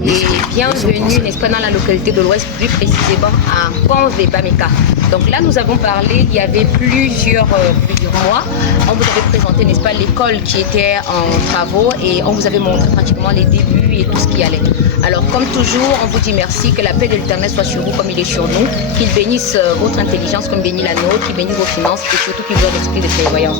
Et bienvenue, n'est-ce pas, dans la localité de l'Ouest, plus précisément à Panvé-Bameka. Donc là, nous avons parlé, il y avait plusieurs mois, on vous avait présenté, n'est-ce pas, l'école qui était en travaux et on vous avait montré pratiquement les débuts et tout ce qui allait. Alors, comme toujours, on vous dit merci, que la paix de l'Éternel soit sur vous comme il est sur nous, qu'il bénisse votre intelligence comme bénit la nôtre, qu'il bénisse vos finances et surtout qu'il vous donne l'esprit de prévoyance.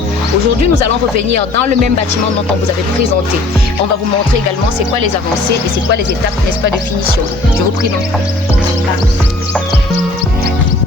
Aujourd'hui, nous allons revenir dans le même bâtiment dont on vous avait présenté. On va vous montrer également c'est quoi les avancées et c'est quoi les étapes, n'est-ce pas, de finition. Je vous prie donc.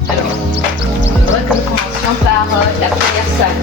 Alors, je voudrais que nous commencions par la première salle.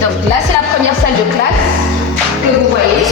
Donc là, c'est la première salle de classe que vous voyez,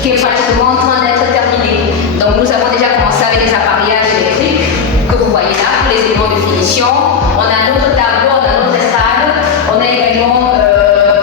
qui est pratiquement en train d'être terminée. Donc nous avons déjà commencé avec les appareillages électriques que vous voyez là, pour les éléments de finition. On a notre tableau, on a notre estrade, on a également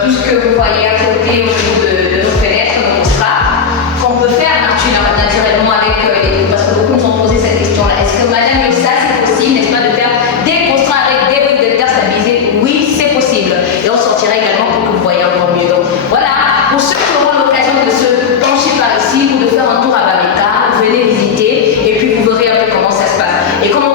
tout ce que vous voyez à côté au niveau de nos fenêtres, nos strates, qu'on peut faire naturellement avec les... Parce que beaucoup nous ont posé cette question-là. Est-ce que madame, ça c'est possible, n'est-ce pas, de faire des constructions avec des briques de terre stabilisées? Oui, c'est possible. Et on sortira également pour que vous voyez encore mieux. Donc voilà, pour ceux qui auront l'occasion de se pencher par ici ou de faire un tour à Bameka, venez visiter et puis vous verrez un peu comment ça se passe. Et comme on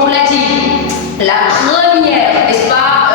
vous l'a dit, la première, n'est-ce pas,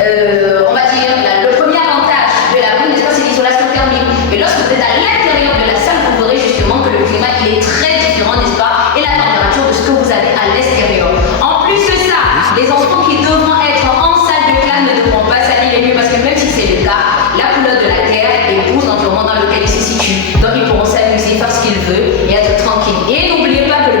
on va dire, le premier avantage de la rue, n'est-ce pas, c'est l'isolation thermique. Et lorsque vous êtes à l'intérieur de la salle, vous verrez justement que le climat il est très différent, n'est-ce pas, et la température de ce que vous avez à l'extérieur. En plus de ça, les enfants qui devront être en salle de classe ne devront pas salir les murs parce que même si c'est le cas, la couleur de la terre épouse l'environnement dans lequel ils se situent. Donc ils pourront s'amuser, faire ce qu'ils veulent et être tranquilles. Et n'oubliez pas que le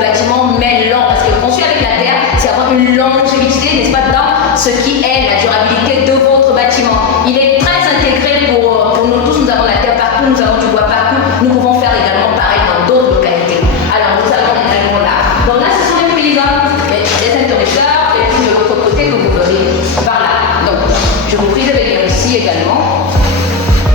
bâtiment met lent, parce que conçu avec la terre, c'est avoir une longévité, n'est-ce pas, dans ce qui est la durabilité de votre bâtiment. Il est très intégré pour nous tous. Nous avons la terre partout, nous avons du bois partout. Nous pouvons faire également pareil dans d'autres localités. Alors nous allons également là. Donc là, ce sont les paysans, les interrupteurs, et puis de l'autre côté que vous verrez par là. Donc je vous prie de venir ici également.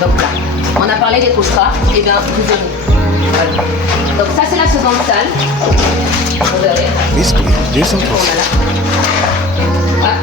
Donc là, on a parlé des costras, et bien vous verrez. Voilà. Donc ça c'est la seconde salle. Vous verrez. L'esprit décentré. Voilà.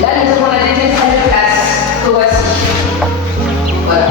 Là nous avons la deuxième salle de classe que voici. Voilà.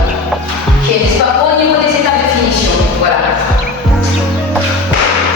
Qui est, n'est-ce pas, au niveau des étapes de finition. Voilà.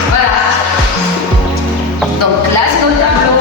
Voilà. Donc là c'est notre tableau.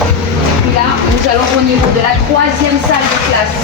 Et puis là, nous allons au niveau de la troisième salle de classe.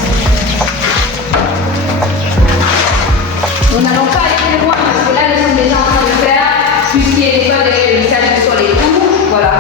Nous n'allons pas aller plus loin parce que là, nous sommes déjà en train de faire tout ce qui est l'école de l'élissage sur les tours. Voilà.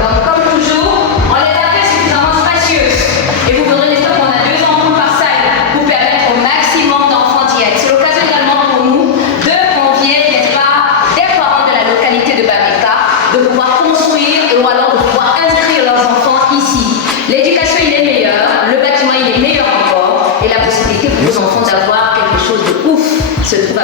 Donc, comme toujours, on les a fait suffisamment spacieuses. Et vous verrez, n'est-ce pas, qu'on a 2 enfants par salle pour permettre au maximum d'enfants d'y être. C'est l'occasion également pour nous de convier, n'est-ce pas, des parents de la localité de Bameka de pouvoir construire ou alors de pouvoir inscrire leurs enfants ici. L'éducation, il est meilleure, le bâtiment, il est meilleur encore, et la possibilité pour vos enfants d'avoir quelque chose de ouf se trouve à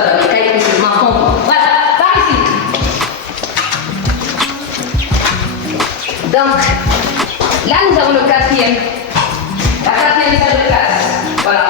Bameka et précisément à Congo. Voilà, par ici. Donc, là, nous avons le quatrième. La quatrième salle de classe. Voilà,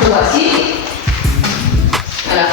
que voici. Voilà.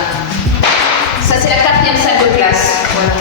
Ça, c'est la quatrième salle de classe. Voilà.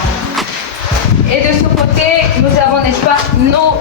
Et de ce côté, nous avons, n'est-ce pas, nos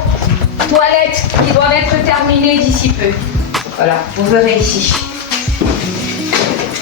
toilettes qui doivent être terminées d'ici peu. Voilà, vous verrez ici.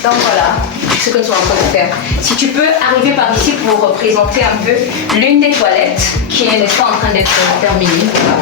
Donc voilà, ce que nous sommes en train de faire. Si tu peux arriver par ici pour représenter un peu l'une des toilettes qui est, n'est-ce pas, en train d'être terminée. Voilà.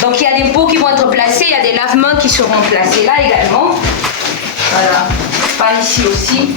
Donc il y a des pots qui vont être placés, il y a des lavements qui seront placés là également. Voilà, par ici aussi.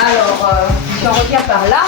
Alors, si on revient par là.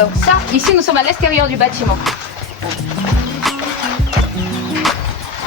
Donc ça, ici nous sommes à l'extérieur du bâtiment.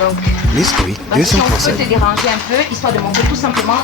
Donc, L'esprit si on décentré. peut te déranger un peu, histoire de montrer tout simplement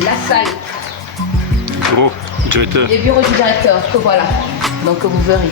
la salle. Bureau, directeur. Le bureau du directeur, que voilà. Donc vous verrez.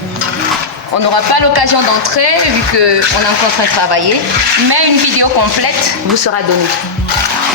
On n'aura pas l'occasion d'entrer vu qu'on est encore en train de travailler, mais une vidéo complète vous sera donnée.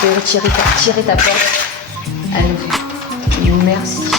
Je vais retirer ta porte à nouveau. Merci.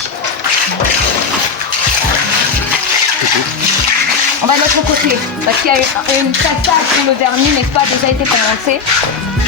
On va de l'autre côté, parce qu'il y a une façade où le vernis, n'est-ce pas, déjà été commencé.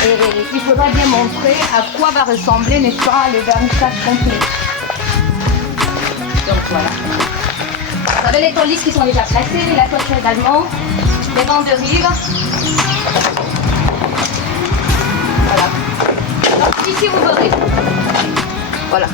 Et il faudra bien montrer à quoi va ressembler, n'est-ce pas, le vernissage complet. Donc voilà. Vous avez les tondeuses qui sont déjà placées, la toiture également. les bandes de rire. Voilà. Donc ici vous verrez. Voilà.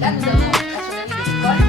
Là nous avons la sonnerie de l'école.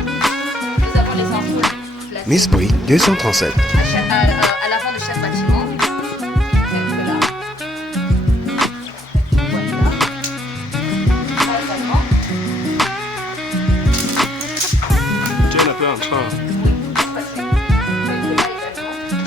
Nous avons les ampoules placées Miss Brie 237. à l'avant de chaque bâtiment. Quelques là. Voilà. Là également. Tiens, la plante. Oui, parce que quelques là également.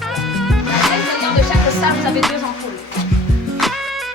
Voilà. À l'intérieur de chaque salle, vous avez 2 ampoules.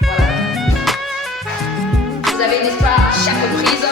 Voilà. Vous avez, n'est-ce pas, chaque prise.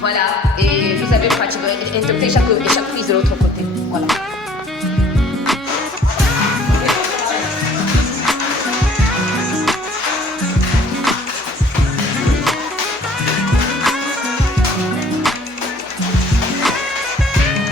Voilà. Et vous avez pratiquement interprété chaque prise de l'autre côté. Voilà.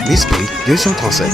Miss Brie 237.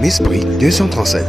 Miss Brie 237.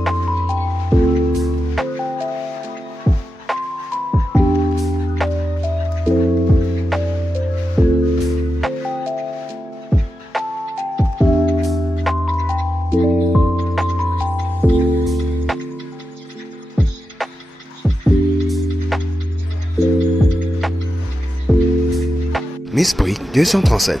Miss Brie 237.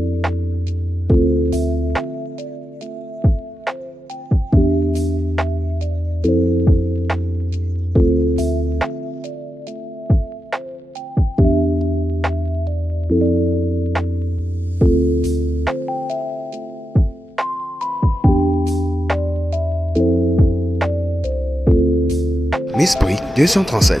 Miss Brie 237.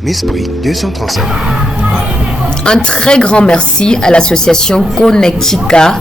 Miss Brie 237. Un très grand merci à l'association Connectica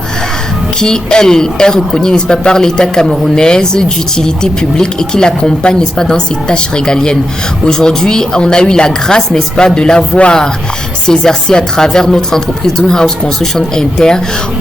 qui, elle, est reconnue, n'est-ce pas, par l'État camerounaise d'utilité publique et qui l'accompagne, n'est-ce pas, dans ses tâches régaliennes. Aujourd'hui, on a eu la grâce, n'est-ce pas, de l'avoir s'exercer à travers notre entreprise Dreamhouse Construction Inter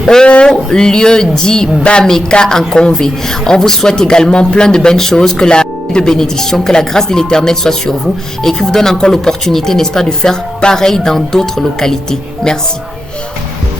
au lieu dit Bameka en Convé. On vous souhaite également plein de bonnes choses, que la de bénédiction, que la grâce de l'Éternel soit sur vous et qui vous donne encore l'opportunité, n'est-ce pas, de faire pareil dans d'autres localités. Merci.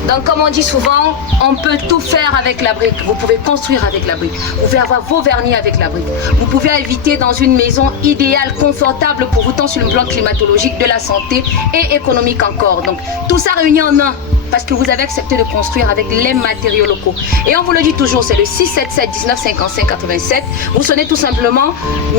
Donc, comme on dit souvent, on peut tout faire avec la brique. Vous pouvez construire avec la brique. Vous pouvez avoir vos vernis avec la brique. Vous pouvez habiter dans une maison idéale, confortable pour vous, tant sur le plan climatologique, de la santé et économique encore. Donc, tout ça réuni en un. Parce que vous avez accepté de construire avec les matériaux locaux. Et on vous le dit toujours, c'est le 677 19 55 87. Vous sonnez tout simplement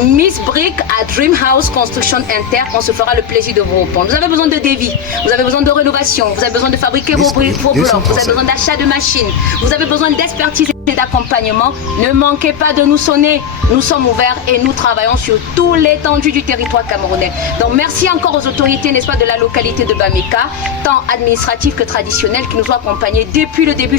Miss Brick à Dream House Construction Inter. On se fera le plaisir de vous répondre. Vous avez besoin de devis, vous avez besoin de rénovation, vous avez besoin de fabriquer vos briques, vos blocs, vous avez besoin d'achat de machines, vous avez besoin d'expertise et d'accompagnement. Ne manquez pas de nous sonner. Nous sommes ouverts et nous travaillons sur tout l'étendue du territoire camerounais. Donc merci encore aux autorités, n'est-ce pas, de la localité de Bameka, tant administratives que traditionnelles, qui nous ont accompagnés depuis le début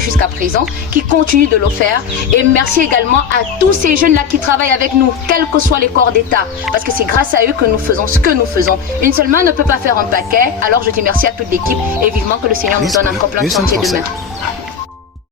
jusqu'à présent, qui continuent de le faire. Et merci également à tous ces jeunes-là qui travaillent avec nous, quels que soient les corps d'État, parce que c'est grâce à eux que nous faisons ce que nous faisons. Une seule main ne peut pas faire un paquet, alors je dis merci à toute l'équipe et vivement que le Seigneur nous donne encore plein de chantiers demain.